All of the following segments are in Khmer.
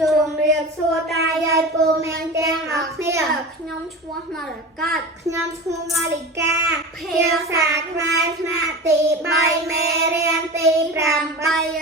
ជុំរៀបសួរតាយាយពូមានទាំងអស់គ្នាខ្ញុំឈ្មោះម៉ាលកាត់ខ្ញុំឈ្មោះម៉ាលីកាភាសាខ្មែរថ្នាក់ទី3មេរៀនទី8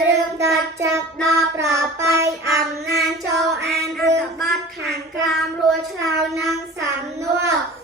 រឿងទឹកចិត្តដល់ប្របីអំណាចចូលអានរឿងបទខាងក្រោមរួចឆ្លើយនឹងសំណួរ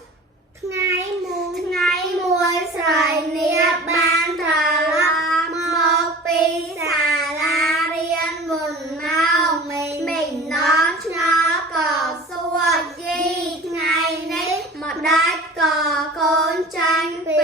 ថ្ងៃមួយស្រីនាងបានត្រឡប់មកពីសាលារៀនមុនម៉ោងមេញនន់ឆ្ងល់ក៏សួរយីថ្ងៃនេះម្ដេចក៏កូនចាញ់ពី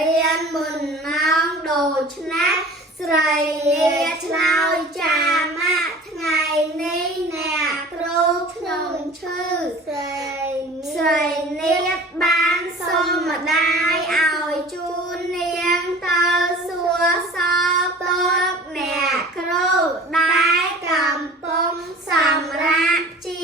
រៀនមុនម៉ោងដូច្នេះស្រីនាងឆ្លើយចាម៉ាក់ថ្ងៃនេះអ្នកគ្រូខ្ញុំឈឺស្រីនាងបានសុំម្ដាយឲ្យជូននាងទៅសួរសល់ទុកអ្នកគ្រូដែលកំពុងសម្រាប់ជា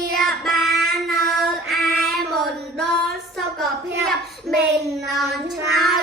បាននៅឯមណ្ឌលសុខភាពមេននឆ្លើយ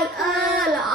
ល្អ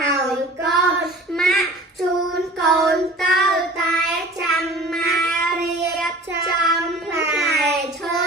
ហើយកូនម៉ាក់ជូនកូនទៅតែចាំម៉ារៀបចំផ្លែឈើ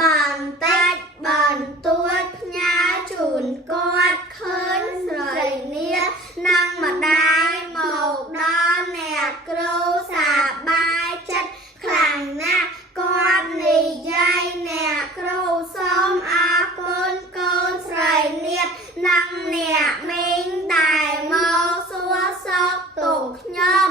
បន្តិចបន្តួចផ្ញើជូនគាត់ឃើញស្រីនាងនិងម្ដាយមកដល់អ្នកគ្រូសប្បាយចិត្តខ្លាំងណាស់គាត់និយាយអ្នកគ្រូសូមអរគុណកូនស្រីនាងនិងអ្នកមីងដែលមកសួរសុខទុក្ខខ្ញុំ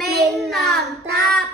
មីងនន់តាប់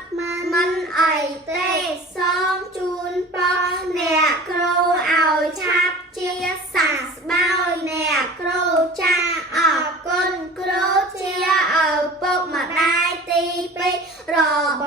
មិនអីទេសូមជូនពរអ្នកគ្រូឲ្យឆាប់ជាសះស្បើយអ្នកគ្រូចាអរគុណគ្រូជាឪពុកម្ដាយទី2រ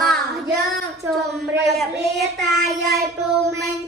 បស់យើងជម្រាបលាតាយាយពូមីង